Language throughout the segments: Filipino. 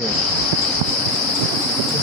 Yun.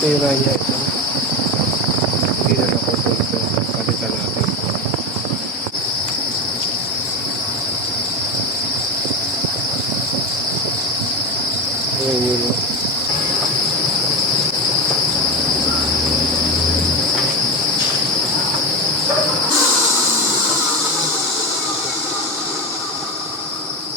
Sira niya ito. Hindi na nakukulit ito. Palitan natin. Ayan yun.